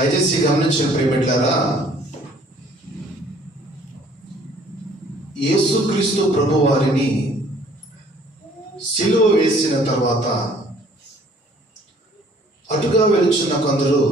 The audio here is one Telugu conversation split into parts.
దయచేసి గమనించిన ప్రియమిట్లారా, యేసుక్రీస్తు ప్రభు వారిని సిలువ వేసిన తర్వాత అటుగా వెలుచున్న కొందరు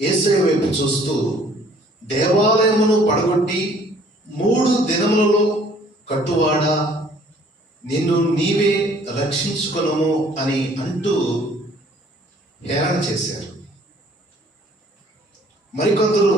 యేసయ్య వైపు చూస్తూ, దేవాలయమును పడగొట్టి 3 దినములలో కట్టువాడా, నిన్ను నీవే రక్షించుకొనుము అని అంటూ హేళన చేశారు. మరికొందరు,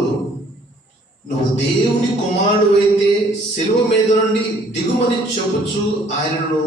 నువ్వు దేవుని కుమారుడు అయితే సిలువ మీద నుండి దిగుమని చెప్పుచు ఆయనను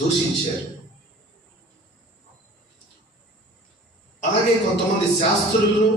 దూషించారు. అలాగే కొంతమంది శాస్త్రులు,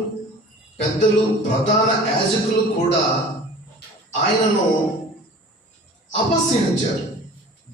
పెద్దలు, ప్రధాన యాజకులు కూడా ఆయనను అపహసించారు,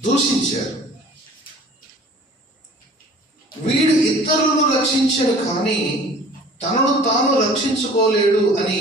దూషించారు. వీడు ఇతరులను రక్షించను కానీ తనను తాను రక్షించుకోలేడు అని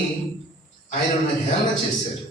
ఆయనను హేళన చేశారు.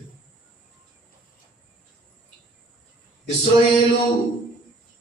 ఇశ్రాయేలు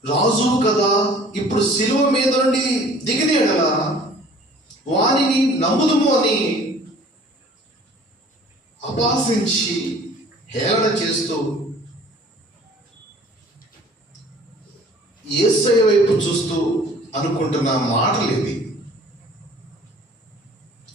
రాజు కదా, ఇప్పుడు సిలువ మీద నుండి దిగిన ఎడల వానిని నమ్ముదుము అని అపహసించి హేళన చేస్తూ యేసయ్య వైపు చూస్తూ అనుకుంటున్న మాటలు ఇవి.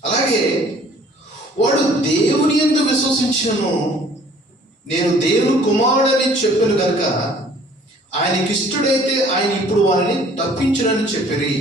అలాగే వాడు దేవుని యందు విశ్వసించను, నేను దేవుని కుమారుడని చెప్పాను కనుక ఆయనకి ఇష్టడైతే ఆయన ఇప్పుడు వారిని తప్పించునని చెప్పిరి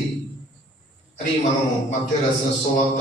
అని మనం మత్తయి రాసిన సువార్త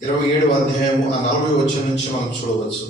27వ అధ్యాయము 40వ వచనం నుంచి మనం చూడవచ్చు.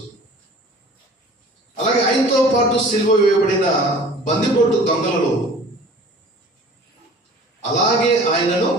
అలాగే ఆయనతో పాటు సిలువ వేయబడిన బందిపోటు దొంగలలో అలాగే ఆయనను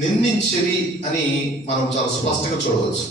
నిందించిరి అని మనం చాలా స్పష్టంగా చూడవచ్చు.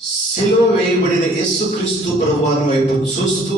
సిలువ వేయబడిన యేసుక్రీస్తు ప్రభువాని వైపు చూస్తూ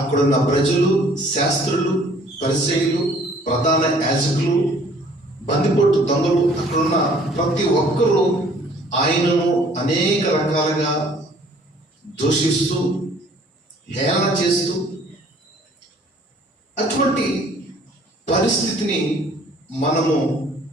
అక్కడున్న ప్రజలు, శాస్త్రులు, పరిసయ్యులు, ప్రధాన యాజకులు, బందిపోటు దొంగలు, అక్కడున్న ప్రతి ఒక్కరూ ఆయనను అనేక రకాలుగా దూషిస్తూ హేళన చేస్తూ, అటువంటి పరిస్థితిని మనము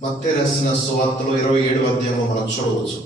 మత్తయి రాసిన సువార్తలో 27వ అధ్యాయంలో మనం చూడవచ్చు.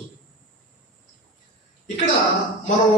ఇక్కడ మనం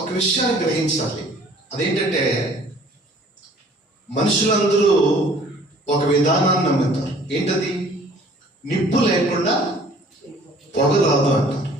ఒక విషయాన్ని గ్రహించాలి. అదేంటంటే, మనుషులందరూ ఒక విధానాన్ని నమ్ముతారు. ఏంటది? నిప్పు లేకుండా పొగ రాదు అంటారు.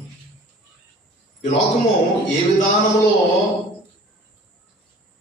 ఈ లోకము ఏ విధానంలో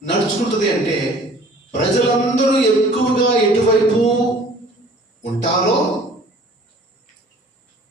నడుచుకుంటుంది అంటే, ప్రజలందరూ ఎక్కువగా ఎటువైపు ఉంటారో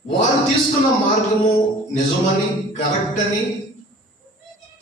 వారు తీసుకున్న మార్గము నిజమని, కరెక్ట్ అని,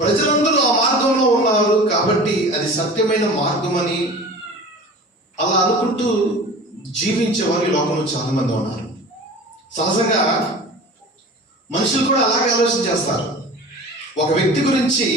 ప్రజలందరూ ఆ మార్గంలో ఉన్నారు కాబట్టి అది సత్యమైన మార్గం అని అలా అనుకుంటూ జీవించేవారు ఈ లోకంలో చాలా మంది ఉన్నారు. సహజంగా మనుషులు కూడా అలాగే ఆలోచన చేస్తారు. ఒక వ్యక్తి గురించి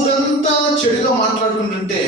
ఊరంతా చెడుగా మాట్లాడుకుంటుంటే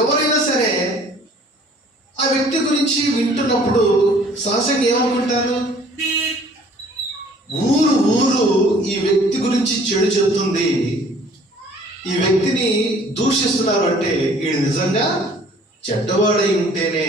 ఎవరైనా సరే ఆ వ్యక్తి గురించి వింటున్నప్పుడు సహజంగా ఏమనుకుంటారు? ఊరు ఈ వ్యక్తి గురించి చెడు చెప్తుంది, ఈ వ్యక్తిని దూషిస్తున్నారు అంటే వీడు నిజంగా చెడ్డవాడై ఉంటేనే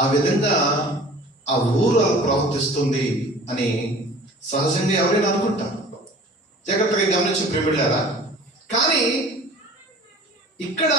ఆ విధంగా ఆ ఊరు అలా ప్రవర్తిస్తుంది అని సహజంగా ఎవరైనా అనుకుంటారు. జాగ్రత్తగా గమనించి ప్రేమిళ్ళారా. కానీ ఇక్కడ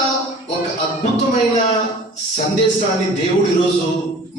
ఒక అద్భుతమైన సందేశాన్ని దేవుడు ఈరోజు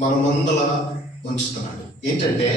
మన ముందల ఉంచుతున్నాడు. ఏంటంటే,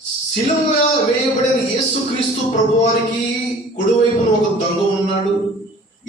సిలువగా వేయబడిన యేసుక్రీస్తు ప్రభువారికి కుడివైపున ఒక దొంగ ఉన్నాడు,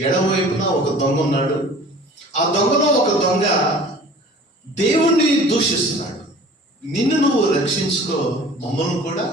ఎడమవైపున ఒక దొంగ ఉన్నాడు. ఆ దొంగలో ఒక దొంగ దేవుణ్ణి దూషిస్తున్నాడు. నిన్ను నువ్వు రక్షించుకో, మమ్మల్ని కూడా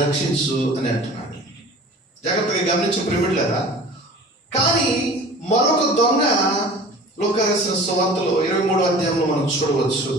రక్షించు అని అంటున్నాడు. జాగ్రత్తగా గమనించి ప్రేమిళ్ళారా. కానీ మరొక దొంగ లూకా రాసిన సువార్తలో 23వ అధ్యాయంలో మనం చూడవచ్చు.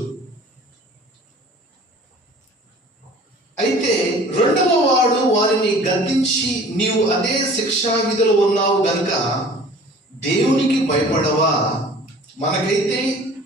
అయితే రెండవ వాడు వారిని గద్దించి, నీవు అదే శిక్షా విధులు ఉన్నావు గనుక దేవునికి భయపడవా? మనకైతే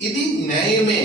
ఇది న్యాయమే,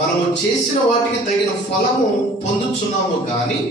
మనము చేసిన వాటికి తగిన ఫలము పొందుచున్నాము కానీ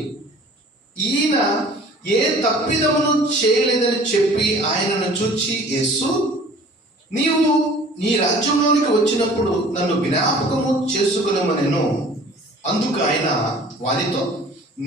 ఈయన ఏ తప్పిదమును చేయలేదని చెప్పి ఆయనను చూచి, యేసు నీవు నీ రాజ్యంలోనికి వచ్చినప్పుడు నన్ను జ్ఞాపకము చేసుకునేమనెను. అందుకు ఆయన వారితో,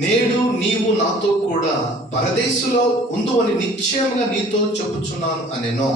నేడు నీవు నాతో కూడా పరదేశంలో ఉందు అని నిశ్చయంగా నీతో చెప్పుచున్నాను అనెను.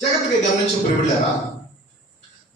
జాగ్రత్తగా గమనించు ప్రియులారా,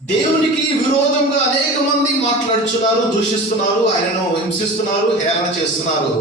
దేవునికి విరోధంగా అనేక మంది మాట్లాడుచున్నారు, దూషిస్తున్నారు, ఆయనను హింసిస్తున్నారు, హేళన చేస్తున్నారు,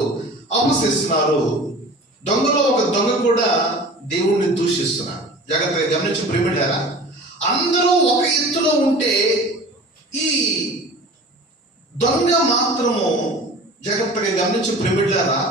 అపహసిస్తున్నారు. దొంగలో ఒక దొంగ కూడా దేవుణ్ణి దూషిస్తున్నారు. జాగ్రత్తగా గమనించు ప్రియులారా, అందరూ ఒక ఎత్తులో ఉంటే ఈ దొంగ మాత్రము, జాగ్రత్తగా గమనించు ప్రియులారా,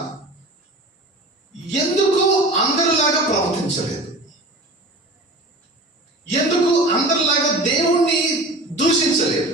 ఎందుకు అందరిలాగా ప్రవర్తించలేదు? ఎందుకు అందరిలాగా దేవుణ్ణి దూషించలేదు?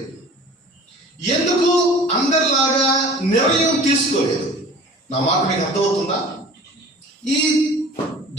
ఎందుకు అందరిలాగా నిర్ణయం తీసుకోలేదు? నా మాట మీకు అర్థమవుతుందా? ఈ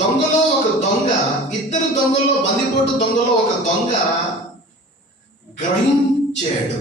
దొంగలో ఒక దొంగ, ఇద్దరు దొంగల్లో, బందిపోటు దొంగలో ఒక దొంగ గ్రహించాడు,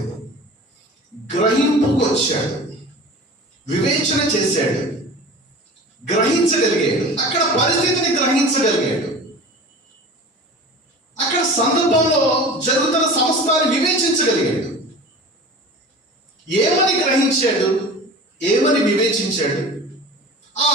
గ్రహింపుకు వచ్చాడు, వివేచన చేశాడు, గ్రహించగలిగాడు, అక్కడ పరిస్థితిని గ్రహించగలిగాడు, అక్కడ సందర్భంలో జరుగుతున్న సమస్తాన్ని వివేచించగలిగాడు. ఏమని గ్రహించాడు, ఏమని వివేచించాడు? ఆ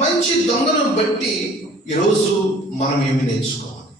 మంచి దొంగను బట్టి ఈరోజు మనం ఏమి నేర్చుకోవాలి?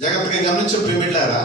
జాగ్రత్తగా గమనించే ప్రియులారా,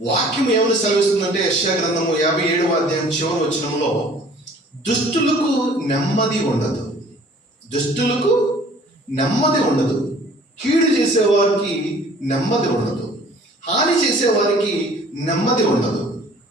వాక్యం ఏమని సెలవిస్తుందంటే యెషయా గ్రంథము 57వ అధ్యాయం చివరి వచనంలో, దుష్టులకు నెమ్మది ఉండదు, దుష్టులకు నెమ్మది ఉండదు, కీడు చేసేవారికి నెమ్మది ఉండదు, హాని చేసేవారికి నెమ్మది ఉండదు.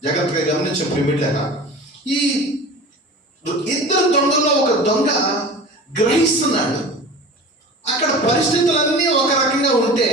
జాగ్రత్తగా గమనించే ప్రియులారా, ఈ ఇద్దరు దొంగల్లో ఒక దొంగ గ్రహిస్తున్నాడు. అక్కడ పరిస్థితులన్నీ ఒక రకంగా ఉంటే,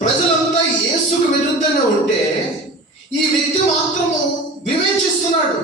ప్రజలంతా యేసుకు విరుద్ధంగా ఉంటే, ఈ వ్యక్తి మాత్రము వివేచిస్తున్నాడు,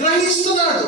గ్రహిస్తున్నాడు.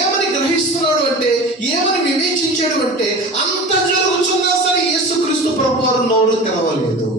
ఏమని గ్రహిస్తున్నాడు అంటే, ఏమని వివేచించాడు అంటే, అంత జరుగుతున్నా సరే యేసుక్రీస్తు ప్రభువారు నోరు తెరవలేదు.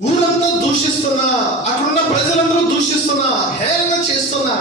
ఊరంతా దూషిస్తున్నా, అక్కడున్న ప్రజలందరూ దూషిస్తున్నా, హేళన చేస్తున్నా,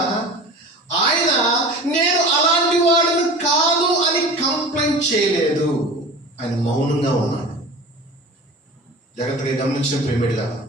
ఆయన నేను అలాంటి వాడిని కాదు అని కంప్లైంట్ చేయలేదు. ఆయన మౌనంగా ఉన్నాడు. జాగ్రత్తగా గమనించిన ప్రేమిడిలారా,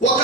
ఒక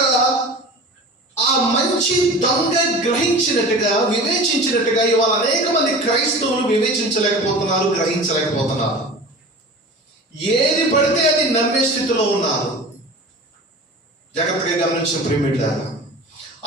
ఆ మంచి దొంగ గ్రహించినట్టుగా, వివేచించినట్టుగా ఇవాళ అనేక మంది క్రైస్తవులు వివేచించలేకపోతున్నారు, గ్రహించలేకపోతున్నారు. ఏది పడితే అది నమ్మే స్థితిలో ఉన్నారు. జాగ్రత్తగా గమనించిన ప్రియులారా,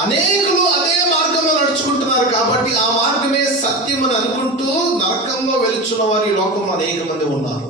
అనేకులు అదే మార్గంలో నడుచుకుంటున్నారు కాబట్టి ఆ మార్గమే సత్యం అని అనుకుంటూ నరకంలో వెలుచున్న వారి లోకంలో అనేక మంది ఉన్నారు.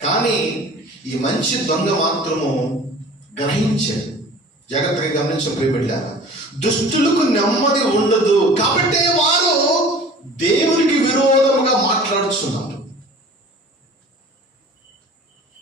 కానీ ఈ మంచి దొంగ మాత్రము గ్రహించాడు. జాగ్రత్తగా గమనించిన ప్రియులారా, దుష్టులకు నెమ్మది ఉండదు కాబట్టి వారు దేవునికి విరోధంగా మాట్లాడుతున్నారు.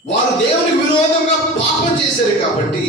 వారు దేవునికి విరోధంగా పాపం చేశారు కాబట్టి,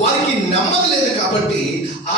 వారికి నెమ్మది లేదు కాబట్టి,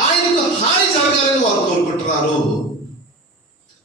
ఆయనకు హాని జరగాలని వారు కోరుకుంటున్నారు.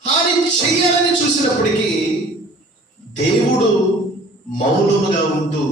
హాని చెయ్యాలని చూసినప్పటికీ దేవుడు మౌనముగా ఉంటూ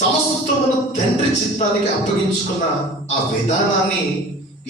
సమస్తమును తండ్రి చిత్తానికి అప్పగించుకున్న ఆ విధానాన్ని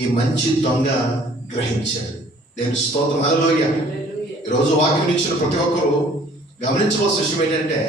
ఈ మంచి దొంగ గ్రహించాడు. దేవుని స్తోత్రం, హల్లెలూయా. ఈరోజు వాక్యం ఇచ్చిన ప్రతి ఒక్కరూ గమనించవలసిన విషయం ఏంటంటే,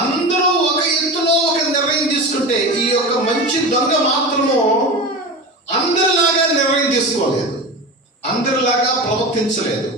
అందరూ ఒక ఎత్తులో ఒక నిర్ణయం తీసుకుంటే, ఈ యొక్క మంచి దొంగ మాత్రము అందరిలాగా నిర్ణయం తీసుకోలేదు, అందరిలాగా ప్రవర్తించలేదు,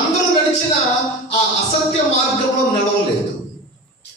అందరూ నడిచిన ఆ అసత్య మార్గంలో నడవలేదు.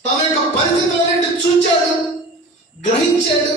తన యొక్క పరిస్థితులన్నింటి చూచాడు, గ్రహించాడు,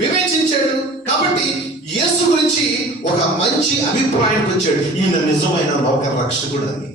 వివేచించాడు. కాబట్టి యేసు గురించి ఒక మంచి అభిప్రాయం వచ్చాడు, ఈయన నిజమైన లోక రక్షకుడు అని.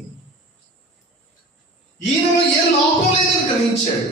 ఈయనలో ఏ లోపం లేదని గ్రహించాడు.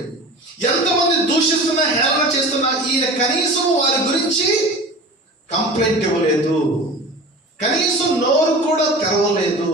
ఎంతమంది దూషిస్తున్నా, హేళన చేస్తున్నా, ఈయన కనీసం వారి గురించి కంప్లైంట్ ఇవ్వలేదు, కనీసం నోరు కూడా తెరవలేదు.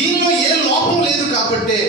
ఈయనలో ఏ లోపం లేదు కాబట్టే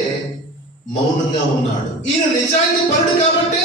మౌనంగా ఉన్నాడు. ఈయన నిజాయితీ పరుడు కాబట్టే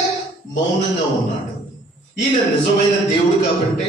మౌనంగా ఉన్నాడు. ఈయన నిజమైన దేవుడు కాబట్టే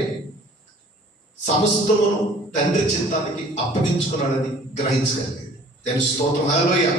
సమస్తమును తండ్రి చిత్తానికి అప్పగించుకున్నాడని గ్రహించగలిగాడు. దాని స్తోత్రం, హల్లెలూయా.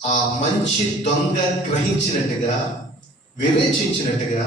ఆ మంచి దొంగ గ్రహించినట్టుగా, వివేచించినట్టుగా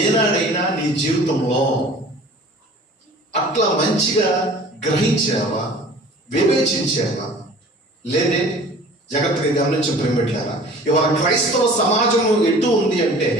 ఏనాడైనా నీ జీవితంలో అట్లా మంచిగా గ్రహించావా, వివేచించావా? లేదే జాగ్రత్తగా గమనించి ప్రేమిట్లారా, ఇవాళ క్రైస్తవ సమాజం ఎటు ఉంది అంటే,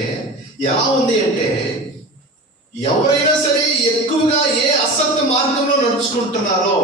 ఎలా ఉంది అంటే, ఎవరైనా సరే ఎక్కువగా ఏ అసత్య మార్గంలో నడుచుకుంటున్నారో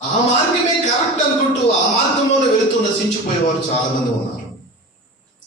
ఆ మార్గమే కరెక్ట్ అనుకుంటూ ఆ మార్గంలోనే వెళుతూ నశించిపోయేవారు చాలా మంది ఉన్నారు.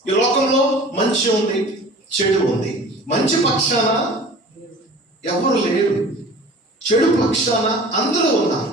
ఈ లోకంలో మంచి ఉంది, చెడు ఉంది. మంచి పక్షాన ఎవరు లేరు, చెడు పక్షాన అందరూ ఉన్నారు.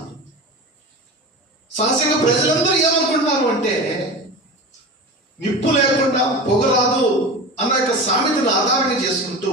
సహజంగా ప్రజలందరూ ఏమనుకుంటున్నారు అంటే, నిప్పు లేకుండా పొగ రాదు అన్న యొక్క సామెతను ఆధారంగా చేసుకుంటూ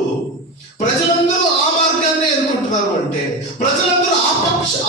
ప్రజలందరూ ఆ మార్గాన్ని ఎన్నుకుంటున్నారు. అంటే ప్రజలందరూ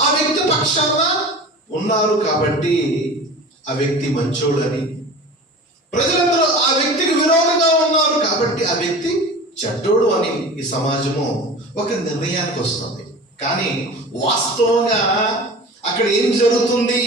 ఆ వ్యక్తి పక్షాన ఉన్నారు కాబట్టి ఆ వ్యక్తి మంచోడు అని, ప్రజలందరూ ఆ వ్యక్తికి విరోధంగా ఉన్నారు కాబట్టి ఆ వ్యక్తి చెడ్డోడు అని ఈ సమాజము ఒక నిర్ణయానికి వస్తుంది. కానీ వాస్తవంగా అక్కడ ఏం జరుగుతుంది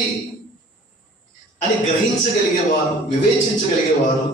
అని గ్రహించగలిగేవారు, వివేచించగలిగేవారు,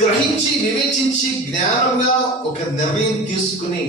గ్రహించి వివేచించి జ్ఞానంగా ఒక నిర్ణయం తీసుకుని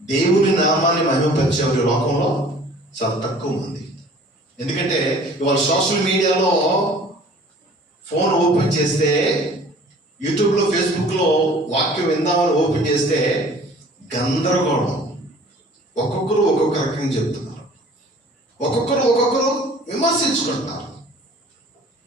దేవుని నామాన్ని మహిమపరిచేవారు లోకంలో చాలా తక్కువ మంది. ఎందుకంటే ఇవాళ సోషల్ మీడియాలో ఫోన్ ఓపెన్ చేస్తే, యూట్యూబ్లో ఫేస్బుక్లో వాక్యం విందామని ఓపెన్ చేస్తే గందరగోళం. ఒక్కొక్కరు ఒక్కొక్క రకంగా చెప్తున్నారు, ఒక్కొక్కరు విమర్శించుకుంటున్నారు,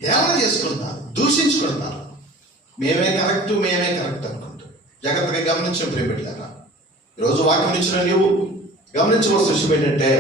ఏమైనా చేసుకుంటున్నారు, దూషించుకుంటున్నారు. మేమే కరెక్ట్ అనుకుంటారు. జాగ్రత్తగా గమనించిన ప్రేమిట్లారా, ఈరోజు వాక్యం ఇచ్చిన నీవు గమనించవలసిన విషయం ఏంటంటే,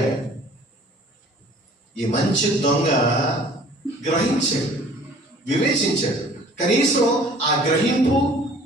ఈ మంచి దొంగ గ్రహించాడు, వివేచించాడు. కనీసం ఆ గ్రహింపు,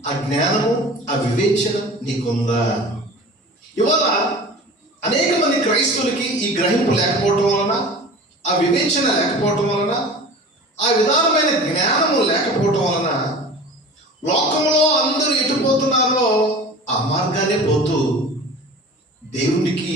ఆ జ్ఞానము, ఆ వివేచన నీకుందా? ఇవాళ అనేక మంది క్రైస్తవులకి ఈ గ్రహింపు లేకపోవటం వలన, ఆ వివేచన లేకపోవటం వలన, ఆ విధానమైన జ్ఞానము లేకపోవటం వలన లోకంలో అందరూ ఎటుపోతున్నారో ఆ మార్గానే పోతూ దేవునికి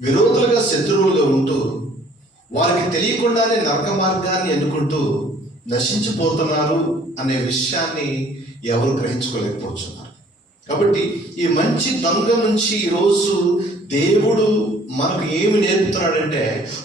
విరోధులుగా, శత్రువులుగా ఉంటూ వారికి తెలియకుండానే నరక మార్గాన్ని ఎన్నుకుంటూ నశించిపోతున్నారు అనే విషయాన్ని ఎవరు గ్రహించుకోలేకపోతున్నారు. కాబట్టి ఈ మంచి దొంగ నుంచి ఈరోజు దేవుడు మనకు ఏమి నేర్పుతున్నాడంటే,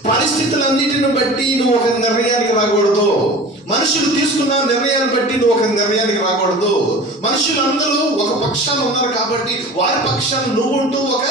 పరిస్థితులన్నిటిని బట్టి నువ్వు ఒక నిర్ణయానికి రాకూడదు. మనుషులు తీసుకున్న నిర్ణయాన్ని బట్టి నువ్వు ఒక నిర్ణయానికి రాకూడదు. మనుషులందరూ ఒక పక్షాన ఉన్నారు కాబట్టి వారి పక్షాన నువ్వు ఉంటూ ఒక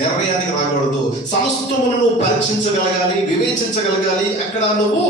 నిర్ణయానికి రాకూడదు. సమస్తమును నువ్వు పరీక్షించగలగాలి, వివేచించగలగాలి. అక్కడ నువ్వు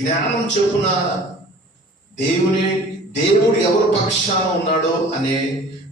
జ్ఞానం చొప్పున దేవుడు ఎవరి పక్షాన ఉన్నాడో అనే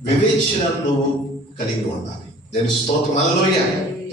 వివేచన నువ్వు కలిగి ఉండాలి. నేను స్తోత్రం. హల్లెలూయా.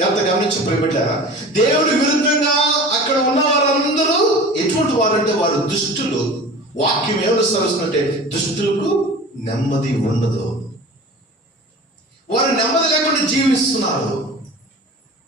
ఎంత గమనించి ప్రేమిట్లారా, దేవుడి విరుద్ధంగా అక్కడ ఉన్న వారందరూ ఎటువంటి వారంటే వారు దుష్టులు. వాక్యం ఏమని సరుస్తుందంటే, దుష్టులకు నెమ్మది ఉండదు. వారు నెమ్మది లేకుండా జీవిస్తున్నారు,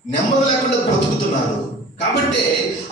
నెమ్మది లేకుండా బ్రతుకుతున్నారు. కాబట్టి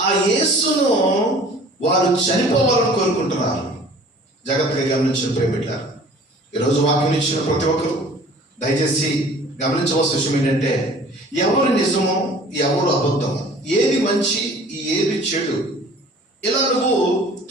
ఆ యేసును వారు చనిపోవాలని కోరుకుంటున్నారు. జాగ్రత్తగా గమనించిన ప్రేమిట్లారా, ఈరోజు వాక్యం ఇచ్చిన ప్రతి ఒక్కరు దయచేసి గమనించవలసిన విషయం ఏంటంటే, ఎవరు నిజమో ఎవరు అబద్ధమో, ఏది మంచి ఏది చెడు, ఇలా నువ్వు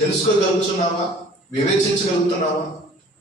తెలుసుకోగలుగుతున్నావా, వివేచించగలుగుతున్నావా?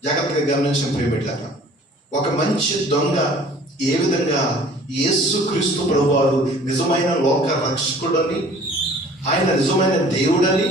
జాగ్రత్తగా గమనించిన ప్రేమిట్లారా, ఒక మంచి దొంగ ఏ విధంగా యేసుక్రీస్తు ప్రభువారు నిజమైన లోక రక్షకుడని, ఆయన నిజమైన దేవుడని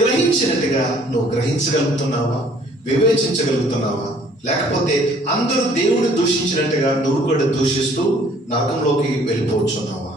గ్రహించినట్టుగా నువ్వు గ్రహించగలుగుతున్నావా, వివేచించగలుగుతున్నావా? లేకపోతే అందరూ దేవుని దూషించినట్టుగా నువ్వు కూడా దూషిస్తూ నరకంలోకి వెళ్ళిపోవచ్చున్నావా?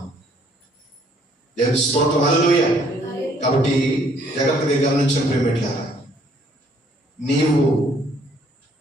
దేవుని స్తోత్రం. హల్లెలూయా. కాబట్టి జాగ్రత్తగా గమనించిన ప్రేమిట్లారా, నీవు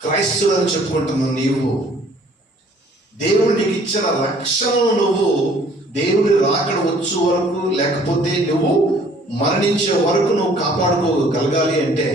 క్రైస్తవుడని చెప్పుకుంటున్న నీవు దేవుడు నీకు ఇచ్చిన రక్షణను నువ్వు దేవుడి రాకడ వచ్చు వరకు, లేకపోతే నువ్వు మరణించే వరకు నువ్వు కాపాడుకోగలగాలి అంటే,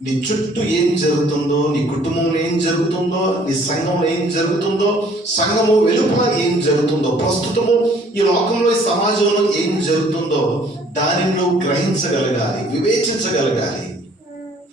నీ చుట్టూ ఏం జరుగుతుందో, నీ కుటుంబంలో ఏం జరుగుతుందో, నీ సంఘంలో ఏం జరుగుతుందో, సంఘము వెలుపల ఏం జరుగుతుందో, ప్రస్తుతము ఈ లోకంలో, ఈ సమాజంలో ఏం జరుగుతుందో దానిని నువ్వు గ్రహించగలగాలి, వివేచించగలగాలి,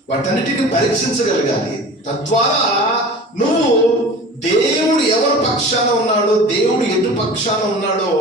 వాటన్నిటిని పరీక్షించగలగాలి. తద్వారా నువ్వు దేవుడు ఎవరి పక్షాన ఉన్నాడో, దేవుడు ఎటు పక్షాన ఉన్నాడో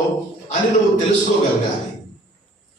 అని నువ్వు తెలుసుకోగలగాలి.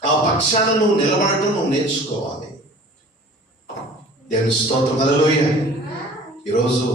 ఆ పక్షాన నువ్వు నిలబడటం నువ్వు నేర్చుకోవాలి. దేవుని స్తోత్రం. హల్లెలూయా. ఈరోజు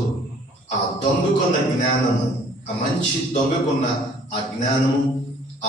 ఆ దొంగకున్న జ్ఞానము, ఆ మంచి దొంగకున్న ఆ జ్ఞానము,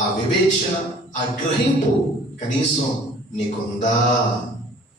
ఆ వివేచన, ఆ గ్రహింపు కనీసం నీకుందా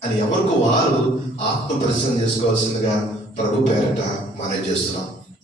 అని ఎవరికి వారు ఆత్మ పరిశీలన చేసుకోవాల్సిందిగా ప్రభు పేరట మనం చేస్తున్నాం.